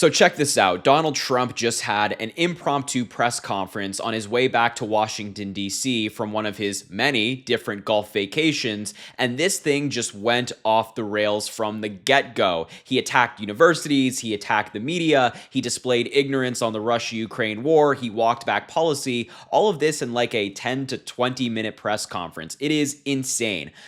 So check this out. Donald Trump just had an impromptu press conference on his way back to Washington, D.C. from one of his many different Gulf vacations, and this thing just went off the rails from the get-go. He attacked universities, he attacked the media, he displayed ignorance on the Russia-Ukraine war, he walked back policy, all of this in like a 10 to 20 minute press conference. It is insane.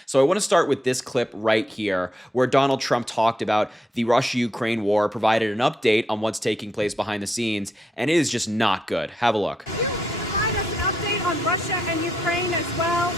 So I want to start with this clip right here, where Donald Trump talked about the Russia-Ukraine war, provided an update on what's taking place behind the scenes, and it is just not good. Have a look. Can you provide us an update on Russia and Ukraine as well?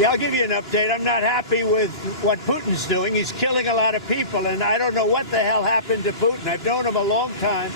Yeah, I'll give you an update. I'm not happy with what Putin's doing. He's killing a lot of people, and I don't know what the hell happened to Putin. I've known him a long time,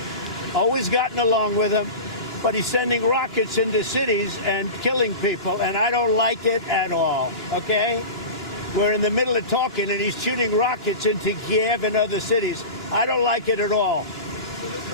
always gotten along with him, but he's sending rockets into cities and killing people, and I don't like it at all, okay? We're in the middle of talking, and he's shooting rockets into Kiev and other cities. I don't like it at all.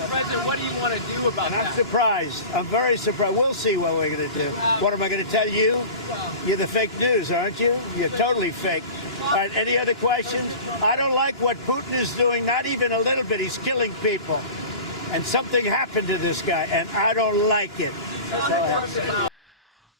President, what do you want to do about that? I'm surprised. I'm very surprised. We'll see what we're going to do. What am I going to tell you? You're the fake news, aren't you? You're totally fake. All right, any other questions? I don't like what Putin is doing, not even a little bit. He's killing people. And something happened to this guy, and I don't like it. That's all I have to say.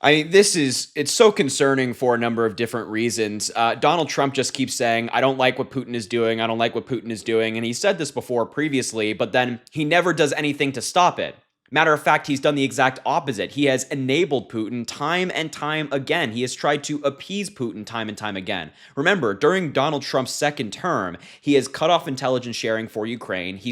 I mean, it's so concerning for a number of different reasons. Donald Trump just keeps saying, I don't like what Putin is doing. I don't like what Putin is doing. And he said this before previously, but then he never does anything to stop it. Matter of fact, he's done the exact opposite. He has enabled Putin time and time again. He has tried to appease Putin time and time again. Remember, during Donald Trump's second term, he has cut off intelligence sharing for Ukraine. He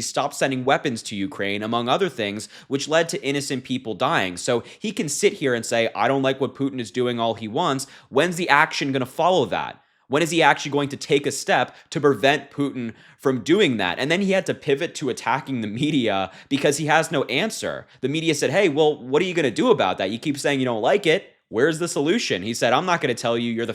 stopped sending weapons to Ukraine, among other things, which led to innocent people dying. So he can sit here and say, I don't like what Putin is doing all he wants. When's the action going to follow that? When is he actually going to take a step to prevent Putin from doing that? And then he had to pivot to attacking the media because he has no answer. The media said, hey, well, what are you going to do about that? You keep saying you don't like it. Where's the solution? He said, I'm not going to tell you. You're the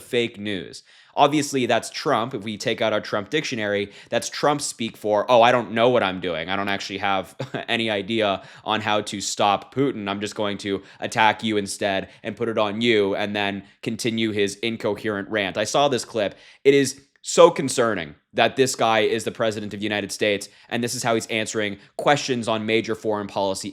fake news. Obviously, that's Trump. If we take out our Trump dictionary, that's Trump speak for, oh, I don't know what I'm doing. I don't actually have any idea on how to stop Putin. I'm just going to attack you instead and put it on you and then continue his incoherent rant. I saw this clip. It is so concerning that this guy is the president of the United States, and this is how he's answering questions on major foreign policy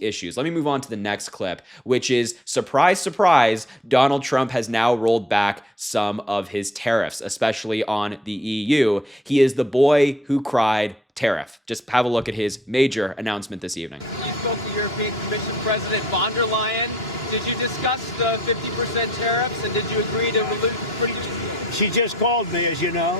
issues. Let me move on to the next clip, which is, surprise, surprise, Donald Trump has now rolled back some of his tariffs, especially on the EU. He is the boy who cried tariff. Just have a look at his major announcement this evening. You spoke to European Commission President von der Leyen. Did you discuss the 50% tariffs, and did you agree to remove? She just called me, as you know.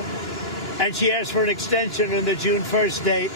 And she asked for an extension on the June 1st date.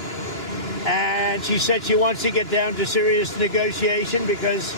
And she said she wants to get down to serious negotiation because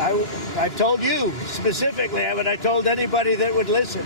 I told you specifically, I told anybody that would listen.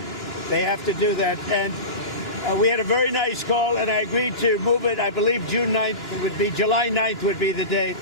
They have to do that. And we had a very nice call, and I agreed to move it. I believe June 9th would be, July 9th would be the date.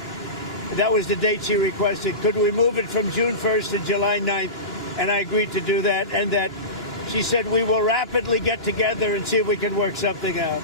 That was the date she requested. Could we move it from June 1st to July 9th? And I agreed to do that. And that she said we will rapidly get together and see if we can work something out.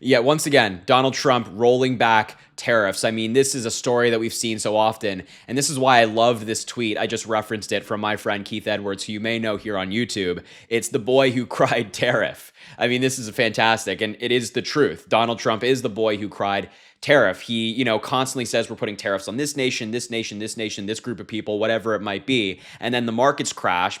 Yeah, once again, Donald Trump rolling back tariffs. I mean, this is a story that we've seen so often, and this is why I love this tweet. I just referenced it from my friend Keith Edwards, who you may know here on YouTube. It's the boy who cried tariff. I mean, this is fantastic, and it is the truth. Donald Trump is the boy who cried tariff. He, constantly says we're putting tariffs on this nation, this nation, this nation, this group of people, whatever it might be. And then the markets crash,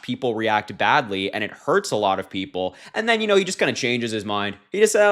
people react badly, and it hurts a lot of people. And then, he just kind of changes his mind. He just says,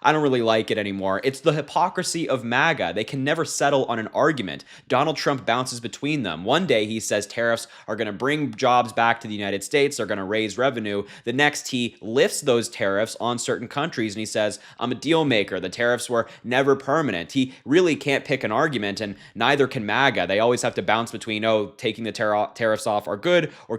I don't really like it anymore. It's the hypocrisy of MAGA. They can never settle on an argument. Donald Trump bounces between them. One day he says tariffs are going to bring jobs back to the United States. They're going to raise revenue. The next he lifts those tariffs on certain countries and he says, I'm a deal maker. The tariffs were never permanent. He really can't pick an argument, and neither can MAGA. They always have to bounce between, taking the tariffs off are good or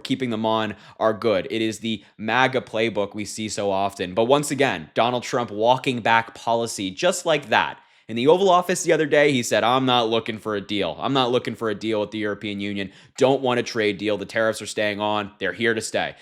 keeping them on are good. It is the MAGA playbook we see so often. But once again, Donald Trump walking back policy just like that. In the Oval Office the other day, he said, I'm not looking for a deal. I'm not looking for a deal with the European Union. Don't want a trade deal. The tariffs are staying on. They're here to stay.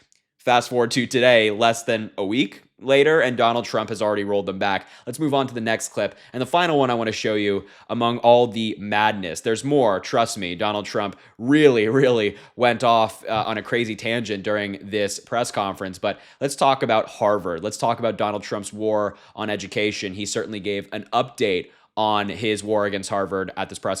Fast forward to today, less than a week later, and Donald Trump has already rolled them back. Let's move on to the next clip. And the final one I want to show you among all the madness. There's more, trust me. Donald Trump really went off on a crazy tangent during this press conference. But let's talk about Harvard. Let's talk about Donald Trump's war on education. He certainly gave an update on his war against Harvard at this press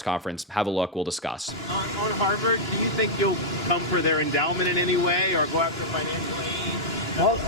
conference. Have a look. We'll discuss. On Harvard, do you think you'll come for their endowment in any way or go after financial aid? Well,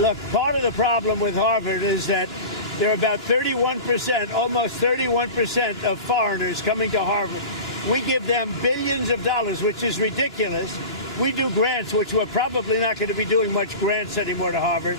look, part of the problem with Harvard is that there are about 31%, almost 31% of foreigners coming to Harvard. We give them billions of dollars, which is ridiculous. We do grants, which we're probably not going to be doing much grants anymore to Harvard.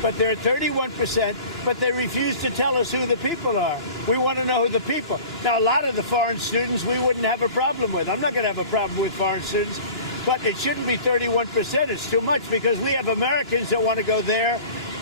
But they're 31%, but they refuse to tell us who the people are. We want to know who the people. Now, a lot of the foreign students we wouldn't have a problem with. I'm not going to have a problem with foreign students, but it shouldn't be 31%. It's too much because we have Americans that want to go there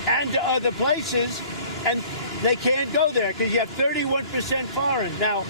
and to other places, and they can't go there because you have 31% foreign. Now,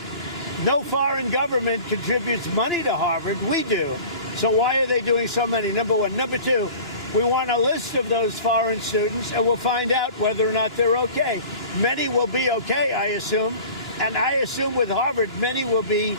no foreign government contributes money to Harvard. We do. So why are they doing so many? Number one. Number two, we want a list of those foreign students, and we'll find out whether or not they're okay. Many will be okay, I assume. And I assume with Harvard, many will be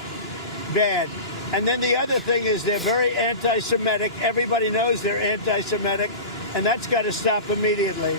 bad. And then the other thing is they're very anti-Semitic. Everybody knows they're anti-Semitic, and that's got to stop immediately.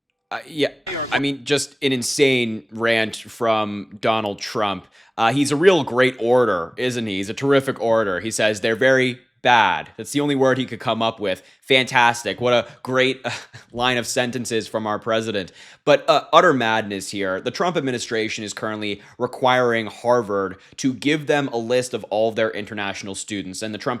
Yeah, I mean, just an insane rant from Donald Trump. He's a real great orator, isn't he? He's a terrific orator. He says they're very bad. That's the only word he could come up with. Fantastic. What a great line of sentences from our president. But utter madness here. The Trump administration is currently requiring Harvard to give them a list of all of their international students. And the Trump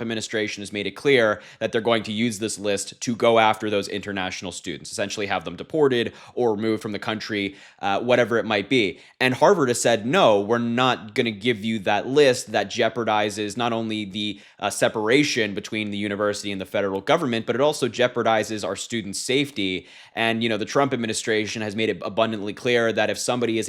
administration has made it clear that they're going to use this list to go after those international students, essentially have them deported or removed from the country, whatever it might be. And Harvard has said, no, we're not going to give you that list that jeopardizes not only the separation between the university and the federal government, but it also jeopardizes our students' safety. And, the Trump administration has made it abundantly clear that if somebody is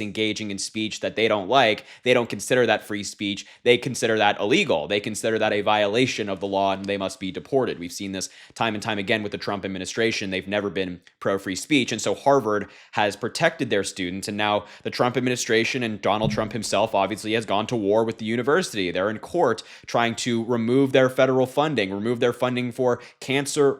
engaging in speech that they don't like, they don't consider that free speech. They consider that illegal. They consider that a violation of the law, and they must be deported. We've seen this time and time again with the Trump administration. They've never been pro-free speech. And so Harvard has protected their students. And now the Trump administration and Donald Trump himself obviously has gone to war with the university. They're in court trying to remove their federal funding, remove their funding for cancer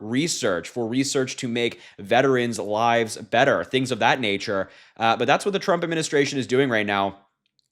research, for research to make veterans' lives better, things of that nature. But that's what the Trump administration is doing right now.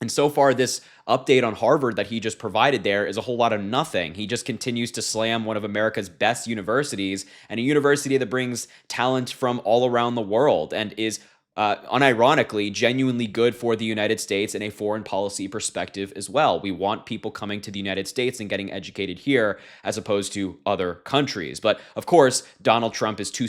And so far, this update on Harvard that he just provided there is a whole lot of nothing. He just continues to slam one of America's best universities, and a university that brings talent from all around the world and is unironically, genuinely good for the United States in a foreign policy perspective as well. We want people coming to the United States and getting educated here as opposed to other countries. But of course, Donald Trump is too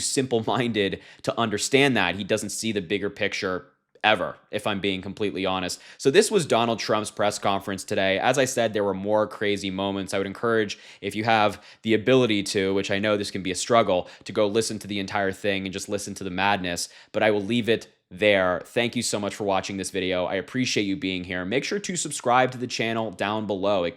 simple-minded to understand that. He doesn't see the bigger picture ever, if I'm being completely honest. So this was Donald Trump's press conference today. As I said, there were more crazy moments. I would encourage, if you have the ability to, which I know this can be a struggle, to go listen to the entire thing and just listen to the madness, but I will leave it there. Thank you so much for watching this video. I appreciate you being here. Make sure to subscribe to the channel down below. It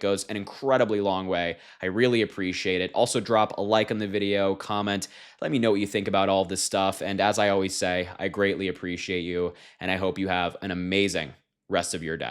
goes an incredibly long way. I really appreciate it. Also, drop a like on the video, comment, let me know what you think about all this stuff. And as I always say, I greatly appreciate you, and I hope you have an amazing rest of your day.